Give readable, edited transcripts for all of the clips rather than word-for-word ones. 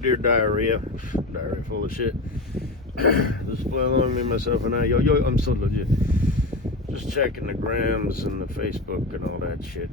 Dear diarrhea full of shit. This is along me, myself, and I. Yo, I'm so legit. Just checking the grams and the Facebook and all that shit,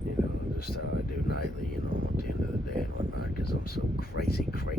just how I do nightly, at the end of the day and whatnot, because I'm so crazy, cray.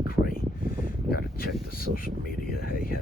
Gotta check the social media. Hey,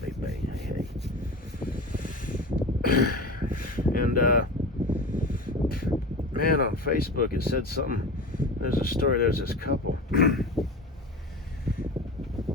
baby, hey. And, man, on Facebook it said something. There's a story, there's this couple.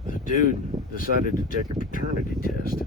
The dude decided to take a paternity test,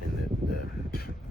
and the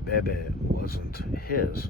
baby wasn't his.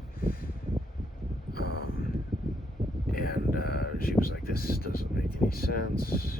And she was like, "This doesn't make any sense."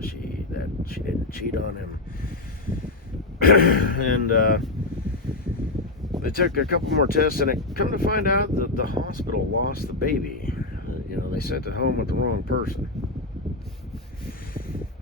She didn't cheat on him, and they took a couple more tests, and it come to find out that the hospital lost the baby. They sent it home with the wrong person.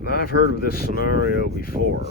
Now, I've heard of this scenario before,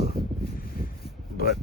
but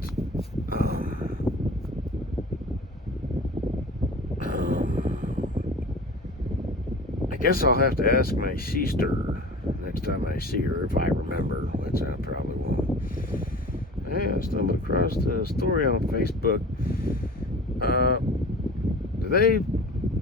I guess I'll have to ask my sister next time I see her, if I remember, which I probably won't. Hey, I stumbled across the story on Facebook.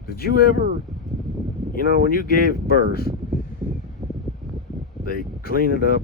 Did you ever, when you gave birth, they clean it up,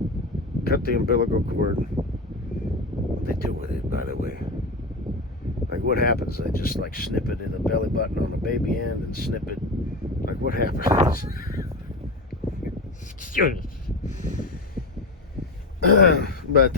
cut the umbilical cord. What they do with it, by the way? Like, what happens? They just, snip it in the belly button on the baby end and snip it. Like, what happens? But,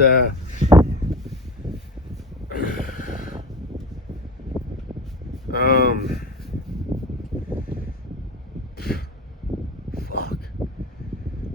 fuck.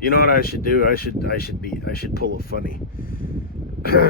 You know what I should do? I should pull a funny.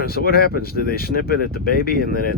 So what happens? Do they snip it at the baby and then it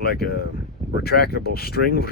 like a retractable string?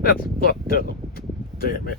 That's fucked up. Damn it.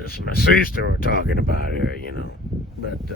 This is my sister we're talking about here, But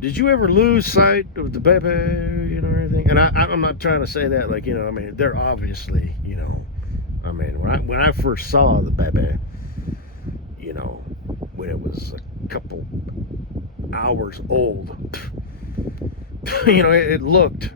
did you ever lose sight of the baby, or anything? And I'm not trying to say that, they're obviously, when I first saw the baby, when it was a couple hours old, it looked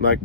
like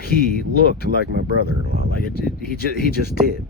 he looked like my brother-in-law, he just did,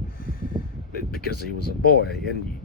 because he was a boy, and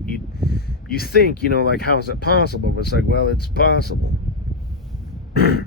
you think, how is it possible? But it's like, well, it's possible. But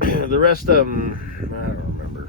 the rest of them, I don't remember.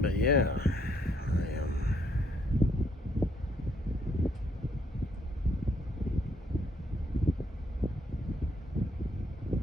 But yeah,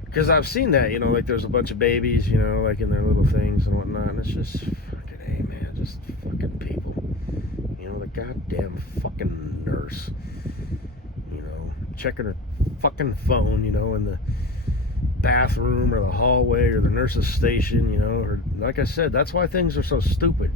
because I've seen that, there's a bunch of babies, in their little things and whatnot, and it's just fucking, hey man, just fucking people, the goddamn fucking nurse, checking her fucking phone, in the bathroom or the hallway or the nurse's station, or like I said, that's why things are so stupid,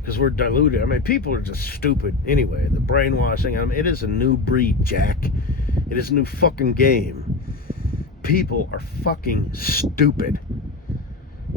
because we're diluted. People are just stupid anyway. The brainwashing, it is a new breed, Jack. It is a new fucking game. People are fucking stupid,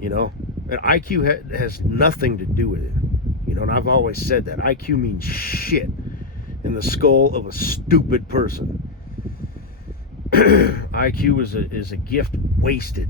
and IQ has nothing to do with it, and I've always said that IQ means shit in the skull of a stupid person. IQ is a gift wasted,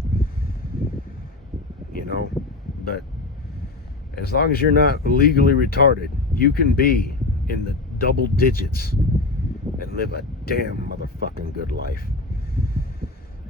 but as long as you're not legally retarded, you can be in the double digits and live a damn motherfucking good life.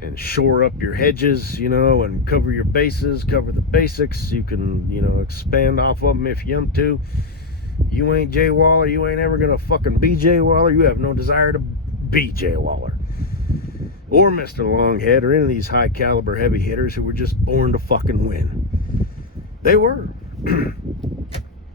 And shore up your hedges, and cover your bases, cover the basics. You can, expand off of them if you want to. You ain't Jay Waller. You ain't ever gonna fucking be Jay Waller. You have no desire to be Jay Waller. Or Mr. Longhead, or any of these high caliber heavy hitters who were just born to fucking win. They were.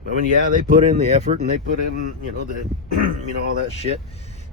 Yeah, they put in the effort and they put in, all that shit.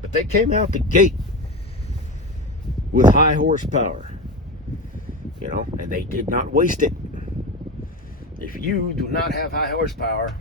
But they came out the gate with high horsepower, and they did not waste it. if you do not have high horsepower,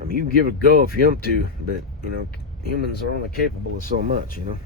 I mean, you can give it a go if you want to, but, you know, humans are only capable of so much, you know?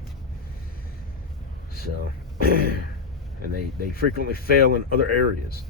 So, and they frequently fail in other areas.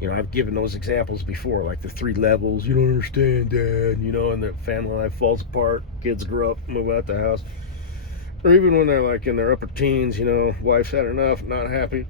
You know, I've given those examples before, like the 3 levels. You don't understand, Dad, you know, and the family life falls apart, kids grow up, move out the house. Or even when they're like in their upper teens, you know, wife's had enough, not happy.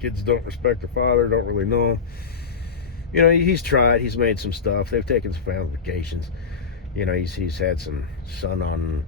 Kids don't respect their father, don't really know him. You know, he's tried, he's made some stuff. They've taken some family vacations. You know, he's had some son,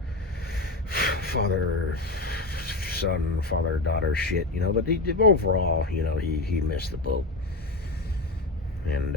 father, daughter shit, you know, but overall, you know, he missed the boat. And,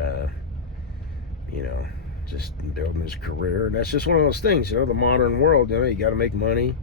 you know, just building his career. And that's just one of those things, you know, the modern world, you know, you got to make money,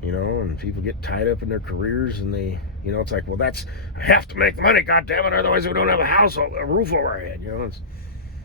you know, and people get tied up in their careers and they, you know, it's like, well, I have to make money, goddammit, otherwise we don't have a roof over our head, you know.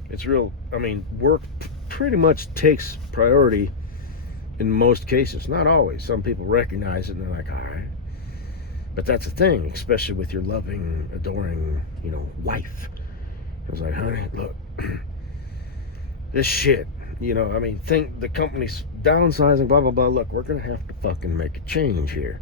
It's real, I mean, work pretty much takes priority in most cases. Not always. Some people recognize it and they're like, all right. But that's the thing, especially with your loving, adoring, you know, wife. I was like, honey, look, this shit, you know, I mean, think the company's downsizing, blah, blah, blah. Look, we're going to have to fucking make a change here.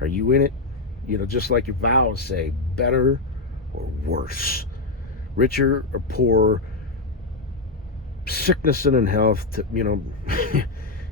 Are you in it? You know, just like your vows say, better or worse, richer or poorer, sickness and in health, to, you know,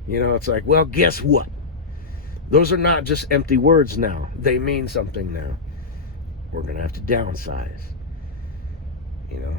you know, it's like, well, guess what? Those are not just empty words now. They mean something now. We're going to have to downsize. You know,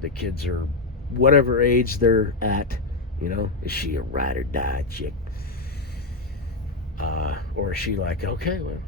the kids are whatever age they're at, you know, is she a ride or die chick? Or is she like, okay, well,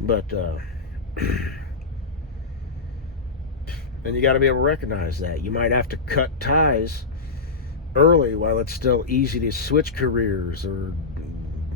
but, and you got to be able to recognize that. You might have to cut ties early while it's still easy to switch careers, or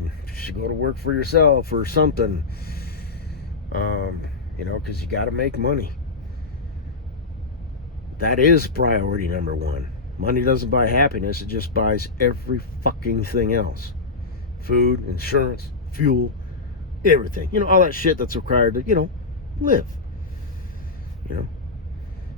you should go to work for yourself or something, you know, because you got to make money. That is priority number one. Money doesn't buy happiness, it just buys every fucking thing else. Food, insurance, fuel, everything. You know, all that shit that's required to, you know, live. You know,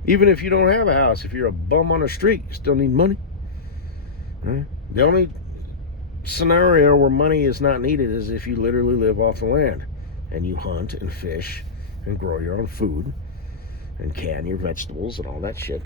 even if you don't have a house, if you're a bum on the street, you still need money. Right? The only scenario where money is not needed is if you literally live off the land and you hunt and fish and grow your own food and can your vegetables and all that shit.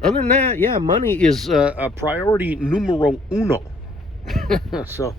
Other than that, yeah, money is a priority numero uno. So,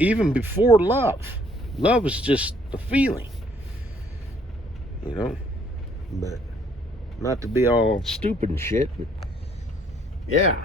even before love is just a feeling, you know, but not to be all stupid and shit, but yeah.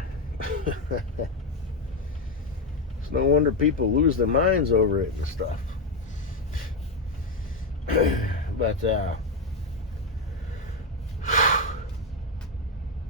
It's no wonder people lose their minds over it and stuff. But,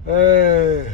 8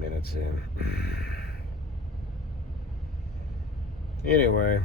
minutes in. Anyway.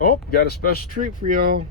Oh, got a special treat for y'all.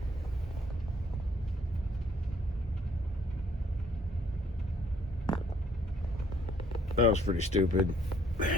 That was pretty stupid. But,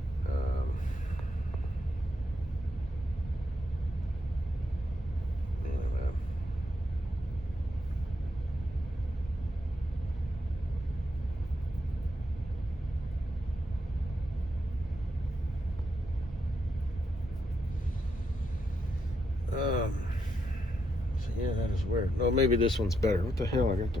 so yeah, that is weird. No, maybe this one's better. What the hell? I got the...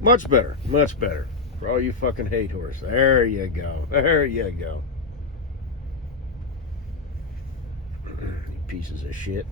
Much better. Much better. For all you fucking hate horse. There you go. There you go. You pieces of shit.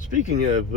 Speaking of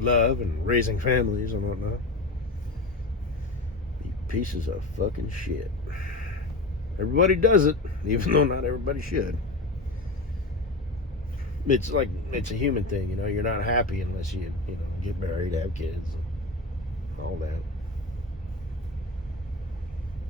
love and raising families and whatnot. You pieces of fucking shit. Everybody does it, even though not everybody should. It's like, it's a human thing, you know. You're not happy unless you know, get married, have kids, and all that.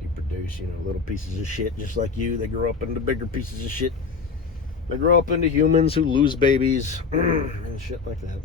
You produce, you know, little pieces of shit just like you. They grow up into bigger pieces of shit. They grow up into humans who lose babies and shit like that.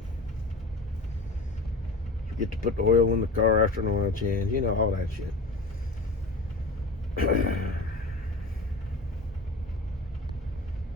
Get to put the oil in the car after an oil change. You know, all that shit.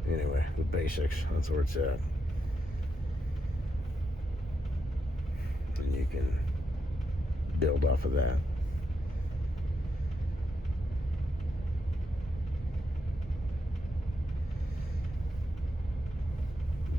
Anyway, the basics. That's where it's at. And you can build off of that.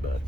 But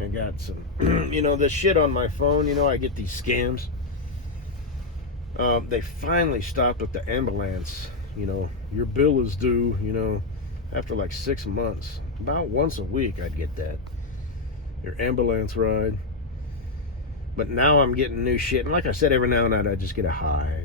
I got some, you know, this shit on my phone. You know, I get these scams. They finally stopped with the ambulance. You know, your bill is due, you know, after like 6 months. About once a week I'd get that. Your ambulance ride. But now I'm getting new shit. And like I said, every now and then I just get a high.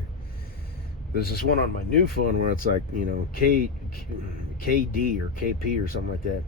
There's this one on my new phone where it's like, you know, KD or KP or something like that.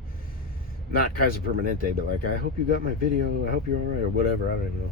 Not Kaiser Permanente, but like, I hope you got my video. I hope you're all right, or whatever. I don't even know.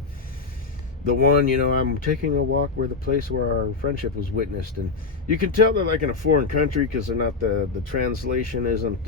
The one, you know, I'm taking a walk where the place where our friendship was witnessed, and you can tell they're like in a foreign country because they're not the translation isn't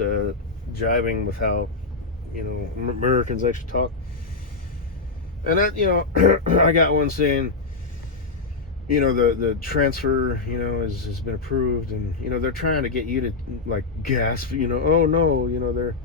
jiving with how, you know, Americans actually talk. And that, you know, I got one saying, you know, the transfer, you know, has been approved, and you know they're trying to get you to like gasp, you know, oh no, you know they're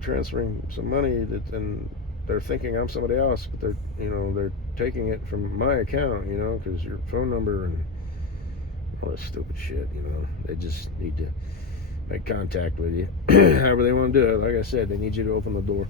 transferring some money that, and they're thinking I'm somebody else, but they're, you know, they're taking it from my account, you know, because your phone number and all this stupid shit, you know. They just need to make contact with you, however they want to do it. Like I said, they need you to open the door.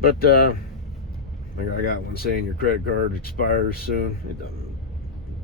But I got one saying your credit card expires soon. It doesn't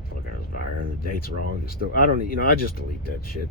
fucking expire, and the date's wrong. It's still, I don't, you know, I just delete that shit.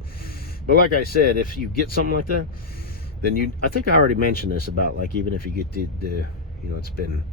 But like I said, if you get something like that, then you, I think I already mentioned this about like, even if you get the you know, it's been,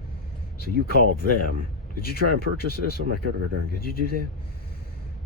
so you call them, did you try and purchase this on my credit card? Did you do that?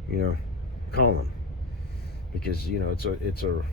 You know, call them, because you know it's an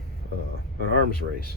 arms race.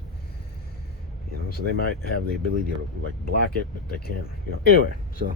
You know, so they might have the ability to like block it, but they can't. You know, anyway. So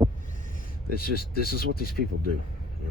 it's just, this is what these people do. You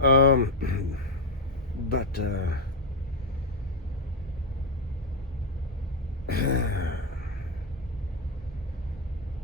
know. But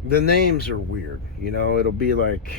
the names are weird. You know, it'll be like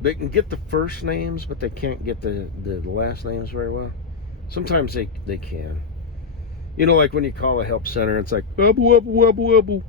they can get the first names, but they can't get the last names very well. Sometimes they can. You know, like when you call a help center, it's like, Abu, Abu, Abu, Abu.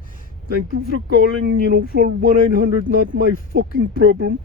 Thank you for calling, you know, for 1-800, not my fucking problem.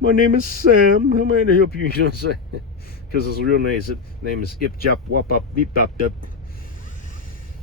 My name is Sam. How may I help you? You know what I'm saying? Because his real name is Ip Jop Wop Up Beep Bop Dup.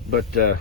But,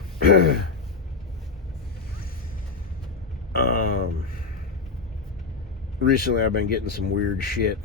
recently I've been getting some weird shit.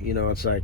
You know, it's like,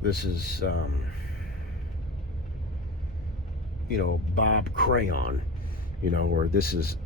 this is, you know, Bob Crayon, you know, or this is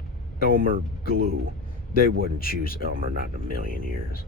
Elmer Glue. They wouldn't choose Elmer, not in a million years,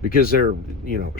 because they're, you know,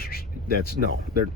that's, no, they're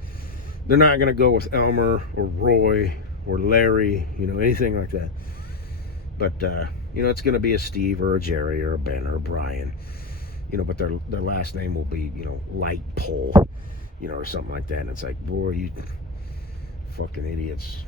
not going to go with Elmer or Roy or Larry, you know, anything like that. But you know, it's going to be a Steve or a Jerry or a Ben or a Brian, you know, but their last name will be, you know, Light Pole, you know, or something like that. And it's like, boy, you fucking idiots.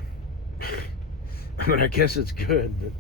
I mean, I guess it's good, but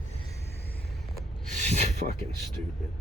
it's fucking stupid.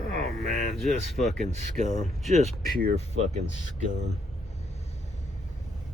Oh man, just fucking scum. Just pure fucking scum.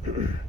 And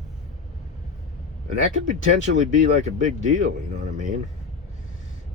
that could potentially be like a big deal, you know what I mean?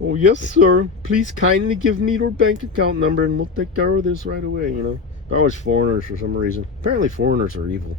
Oh, yes, sir. Please kindly give me your bank account number and we'll take care of this right away, you know? They're always foreigners for some reason. Apparently foreigners are evil.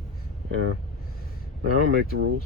Yeah. I don't make the rules.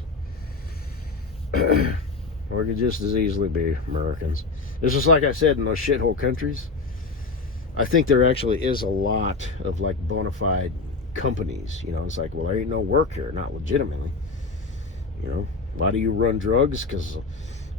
Or it could just as easily be Americans. It's just like I said, in those shithole countries, I think there actually is a lot of like bona fide companies. You know, it's like, well, there ain't no work here, not legitimately. You know, why do you run drugs? Because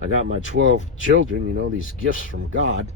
I got my 12 children, you know, these gifts from God.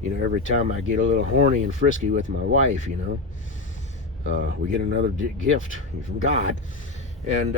You know, every time I get a little horny and frisky with my wife, you know, we get another gift from God. And,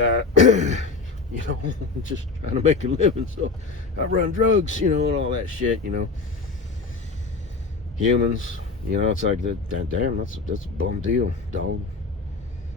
you know, just trying to make a living. So I run drugs, you know, and all that shit, you know. humans. It's like damn, that's a bum deal, dog.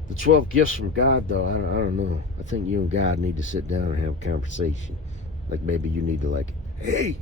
The 12 gifts from God, though, I don't know. I think you and God need to sit down and have a conversation. Like maybe you need to hey,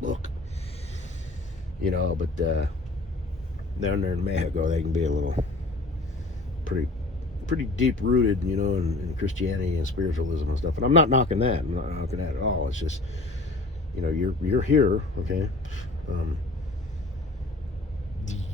look. But down there in Mexico, they can be a little pretty deep rooted, in Christianity and spiritualism and stuff. And I'm not knocking that. I'm not knocking that at all. It's just, you're here, okay.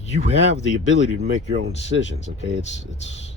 You have the ability to make your own decisions, okay. It's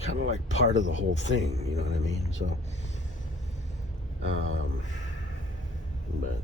kind of like part of the whole thing, you know what I mean? So, but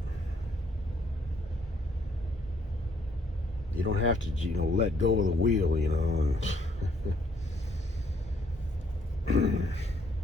you don't have to, let go of the wheel, and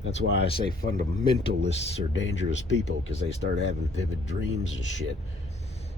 that's why I say fundamentalists are dangerous people, because they start having vivid dreams and shit,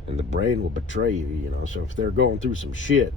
and the brain will betray you, So if they're going through some shit,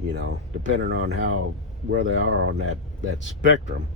depending on where they are on that spectrum,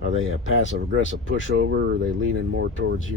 are they a passive aggressive pushover, or are they leaning more towards,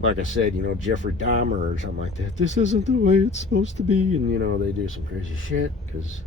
like I said, Jeffrey Dahmer or something like that. This isn't the way it's supposed to be, and they do some crazy shit, because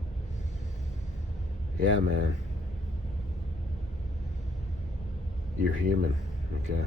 yeah, man, you're human, okay?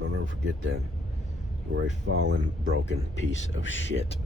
Don't ever forget that. You're a fallen, broken piece of shit.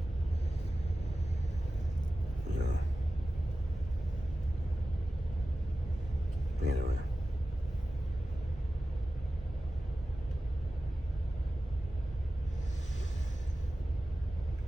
Anyway.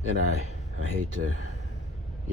And I hate to,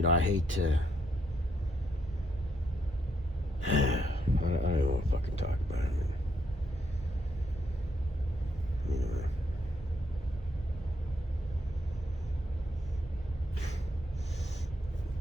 I hate to, I don't even want to fucking talk about it. Anyway.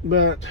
But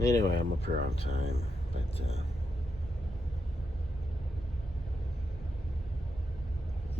anyway, I'm up here on time, but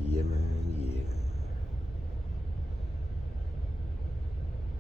yeah, man, yeah.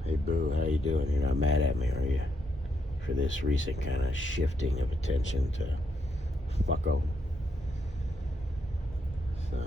Hey, Boo, how you doing? You're not mad at me, are you? For this recent kind of shifting of attention to fucko. So,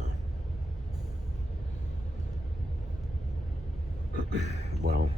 well,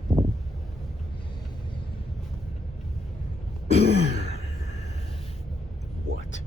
what?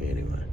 Anyway.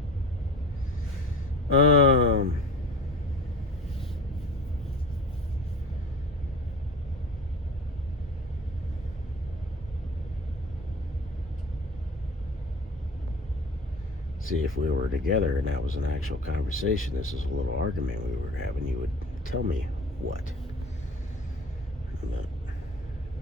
See, if we were together and that was an actual conversation, this is a little argument we were having, you would tell me what?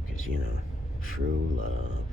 Because, true love.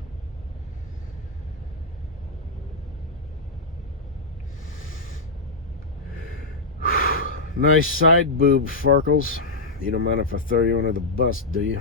Nice side boob, Farkles. You don't mind if I throw you under the bus, do you?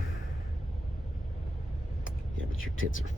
Yeah, but your tits are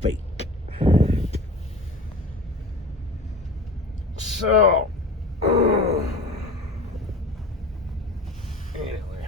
fake. So, anyway.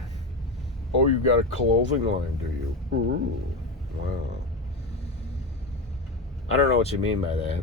Oh, you got a clothing line, do you? Ooh, wow. I don't know what you mean by that.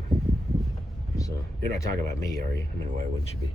So, you're not talking about me, are you? I mean, why wouldn't you be?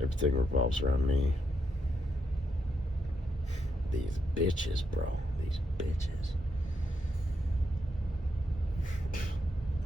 Everything revolves around me. These bitches, bro. These bitches.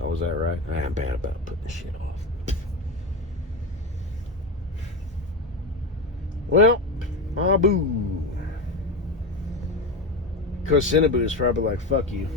Oh, was that right? I am bad about putting shit off. Well, Abu. Because Cinnaboo is probably like, fuck you.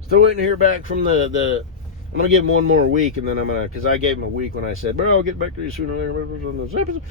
Still waiting to hear back from the I'm going to give him one more week, and then I'm going to, because I gave him a week when I said, bro, I'll get back to you sooner or later on this episode.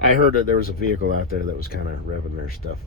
I heard that there was a vehicle out there that was kind of revving their stuff.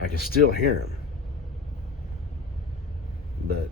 I can still hear him. But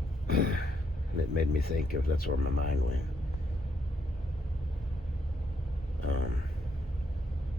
it made me think of, that's where my mind went.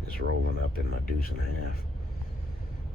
is rolling up in my deuce and a half.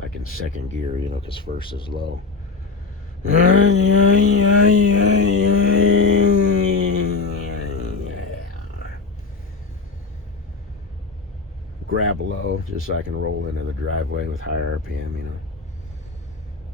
Like in second gear, you know, because first is low. Grab low just so I can roll into the driveway with higher RPM, you know.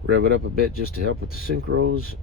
Rev it up a bit just to help with the synchros.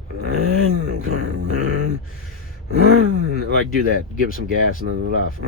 Like do that. Give it some gas and then let it off.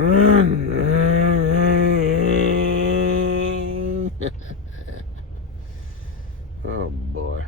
Oh boy.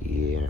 Yeah.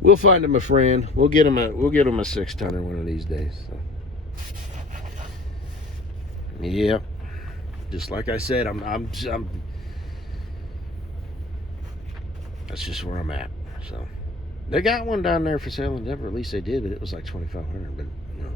We'll find him a friend. We'll get him a 6-tonner one of these days. So. Yeah. Just like I said, I'm that's just where I'm at. So they got one down there for sale in Denver. At least they did, but it was like $2,500. But you know,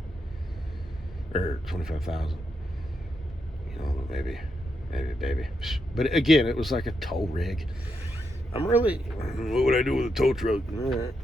or $25,000. You know, maybe. But again, it was like a tow rig. I'm really. What would I do with a tow truck? All right.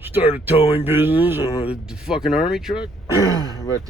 Start a towing business on the fucking army truck. But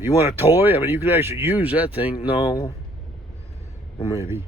you want a toy? I mean, you could actually use that thing. No. Well, maybe.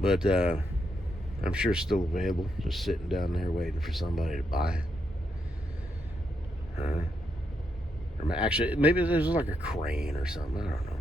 But I'm sure it's still available. Just sitting down there waiting for somebody to buy it. Or actually, maybe there's like a crane or something. I don't know.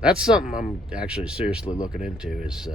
That's something I'm actually seriously looking into. Is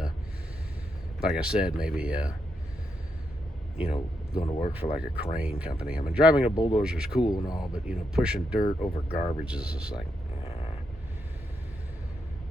like I said, maybe you know, going to work for like a crane company. I mean, driving a bulldozer is cool and all, but you know, pushing dirt over garbage is just like.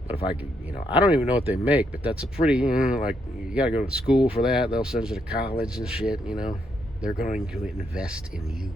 But if I could, you know, I don't even know what they make, but that's a pretty, like, you got to go to school for that. They'll send you to college and shit, you know. They're going to invest in you.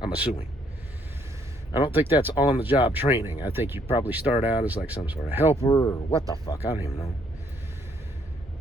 I'm assuming. I don't think that's on-the-job training. I think you probably start out as like some sort of helper or what the fuck. I don't even know.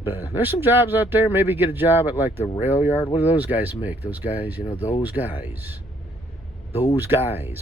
But there's some jobs out there. Maybe get a job at like the rail yard. What do those guys make? Those guys, you know, those guys.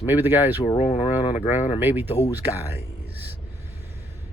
Maybe the guys who are rolling around on the ground, or maybe those guys.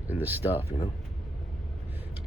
And the stuff, you know.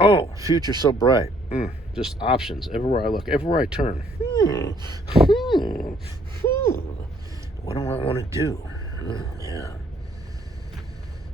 Oh, future's so bright. Just options everywhere I look, everywhere I turn. What do I want to do? Yeah.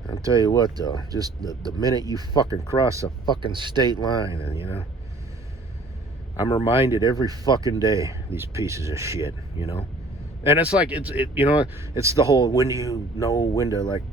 I'll tell you what, though. Just the minute you fucking cross a fucking state line, and you know, I'm reminded every fucking day these pieces of shit, you know. And it's like you know, it's the whole when do you know when to like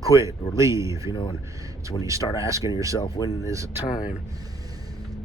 quit or leave, you know, and it's when you start asking yourself when is the time,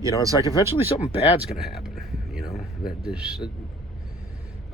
you know. It's like eventually something bad's gonna happen, you know. That this,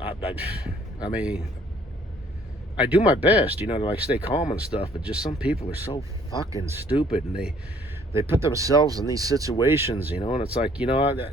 I mean, I do my best, you know, to like stay calm and stuff, but just some people are so fucking stupid, and they put themselves in these situations, you know. And it's like, you know,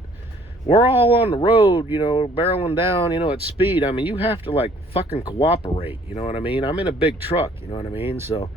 we're all on the road, you know, barreling down, you know, at speed. I mean, you have to like fucking cooperate, you know what I mean? I'm in a big truck, you know what I mean? So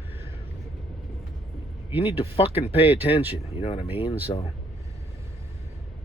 you need to fucking pay attention, you know what I mean? So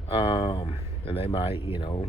and they might, you know,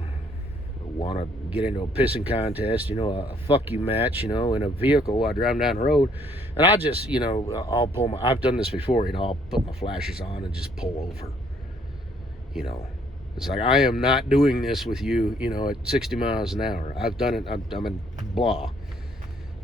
want to get into a pissing contest, you know, a fuck you match, you know, in a vehicle while driving down the road. And I'll just, you know, I've done this before, you know, I'll put my flashers on and just pull over, you know. It's like, I am not doing this with you, you know, at 60 miles an hour. I've done it, I'm in blah.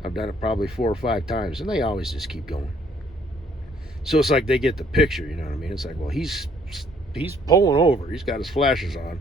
I've done it probably 4 or 5 times, and they always just keep going. So it's like they get the picture, you know what I mean? It's like, well, he's pulling over. He's got his flashers on.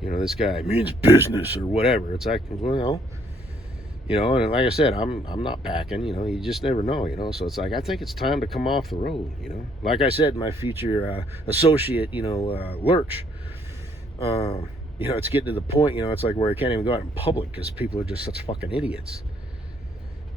You know, this guy means business or whatever. It's like, well, you know, and like I said, I'm not packing, you know, you just never know, you know. So it's like, I think it's time to come off the road, you know. Like I said, my future associate, you know, Lurch, you know, it's getting to the point, you know, it's like where I can't even go out in public because people are just such fucking idiots,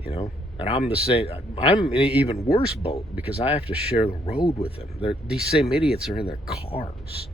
you know. And I'm the same. I'm in an even worse boat because I have to share the road with them. These same idiots are in their cars.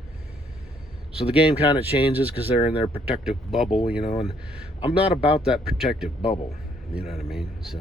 So the game kind of changes because they're in their protective bubble, you know, and I'm not about that protective bubble, you know what I mean? So,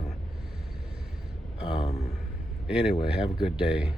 anyway, have a good day.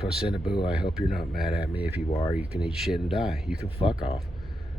Kosinabu, I hope you're not mad at me. If you are, you can eat shit and die. You can fuck off.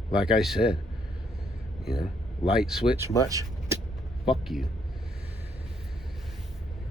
Like I said, you know, light switch much, fuck you.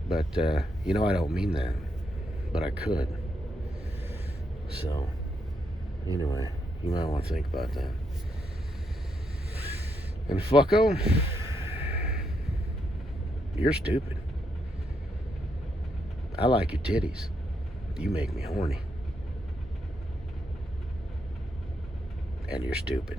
But, you know, I don't mean that, but I could. So, anyway. You might want to think about that. And fucko, you're stupid. I like your titties. You make me horny. And you're stupid.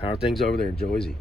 How are things over there in Joyzy?